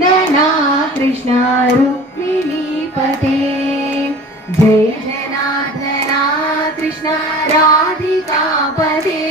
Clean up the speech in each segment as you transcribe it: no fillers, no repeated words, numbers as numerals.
नंदना कृष्ण रुक्मिणीपते जय जनार्दना कृष्ण राधिकापते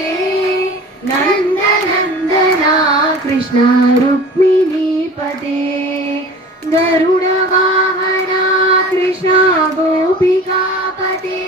नंदनंदना कृष्ण रुक्मिणीपते गरुडवाहना कृष्ण गोपिकापते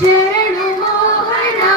शरणु मोहना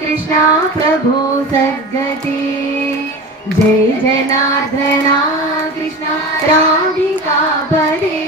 कृष्ण प्रभो सद्गते जय जनार्दना कृष्ण राधिकापते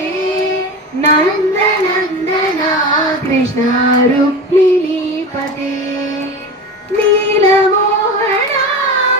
नंदनंदना कृष्ण रुक्मिणीपते नीलमोहना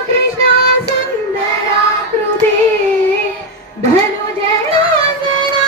कृष्ण सुंदराकृते धनुजनासना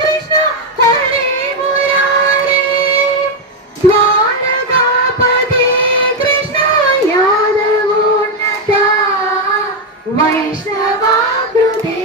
कृष्ण हरे मुरारे द्वारकापते कृष्ण यादवोन्नता वैष्णवाकृते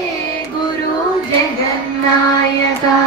गुरु जगन्नायका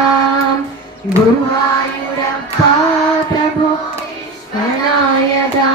गुरुवायुरप्पा प्रभो विश्वनायका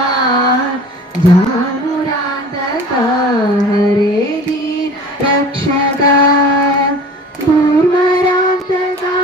जानुरान्तका हरे दीन रक्षका कूर्मरान्तका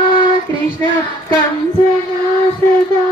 कृष्ण कंसनासका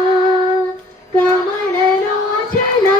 कमललोचना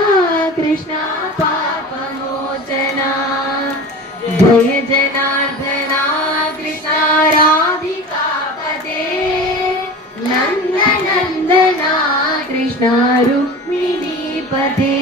कृष्ण पापमोचना जय जनार्दना कृष्ण राधिकापते नंदनंदना कृष्ण रुक्मिणीपते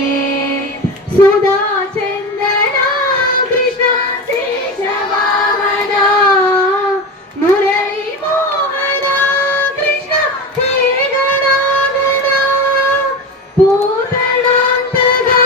सुधा चंदना कृष्ण शेषवाहना मुरली मोहना कृष्ण हे गणागणा पूतनान्तका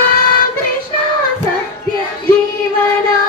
कृष्ण सत्य जीवना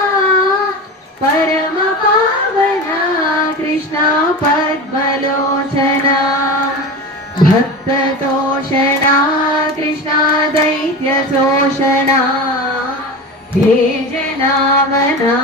परम पावना कृष्ण पद्मलोचना भक्ततोषणा कृष्ण दैत्यशोषणा हे जनावना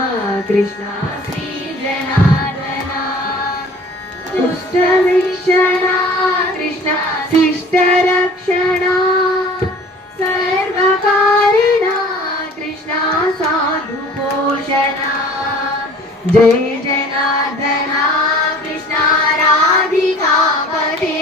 कृष्ण श्री जनार्दना दुष्टवीक्षणा कृष्ण शिष्टरक्षणा सर्वकारिणा कृष्ण साधुभूषणा जय जनार्दना कृष्ण राधिकापते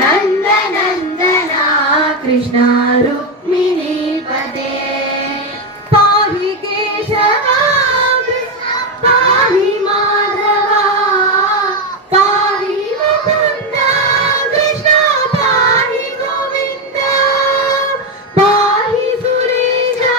नंदनंदना कृष्ण रुक्मिणीपते पाहि केशवा कृष्ण पाहि माधवा पाहि मुकुन्द कृष्ण पाहि गोविन्द पाहि सुरेशा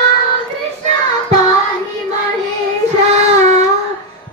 कृष्ण पाहि महेशा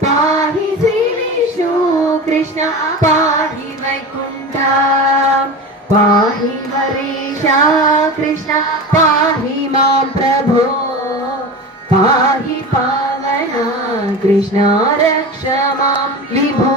पाहि श्री विष्णु कृष्ण पाहि वैकुंठ पाहि हरीशा कृष्ण पाहि मां प्रभो पाहि पावना कृष्ण रक्ष मां विभो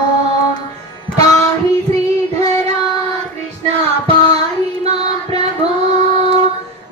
पाहि श्रीधरा कृष्ण पाहि मां प्रभो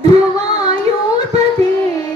ध्रुवायुर्पते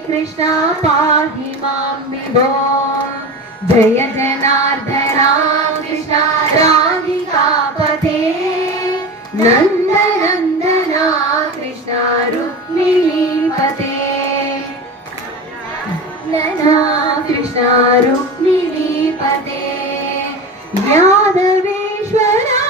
कृष्ण पाहि मां विभो जय जनार्दना कृष्ण राधिकापते नंदनंदना कृष्ण रुक्मिणीपते नंदना कृष्ण रुक्मिणीपते यादवेश्वरा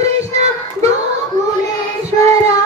कृष्ण गोकुलेश्वरा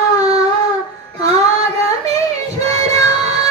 आगमेश्वरा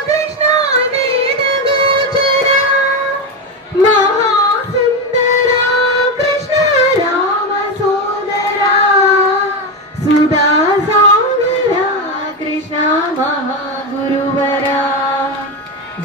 कृष्ण वेदगोचरा महासुंदरा कृष्ण राम सोदरा सुधा सागरा कृष्ण महागुरुवरा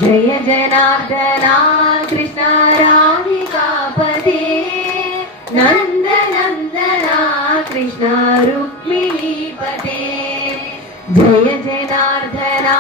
जय जनार्दना कृष्ण राधिकापते नंदनंदना कृष्ण रुक्मिणीपते जय जनार्दना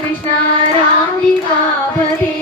कृष्ण राधिकापते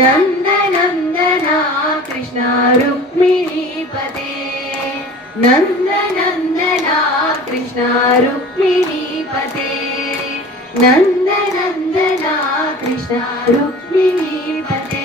नंदनंदना कृष्ण रुक्मिणीपते नंदनंदना कृष्ण रुक्मिणीपते नंदनंदना कृष्ण रुक्मिणीपते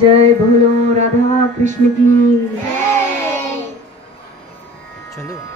जय बोलो राधा कृष्ण की जय। चलो।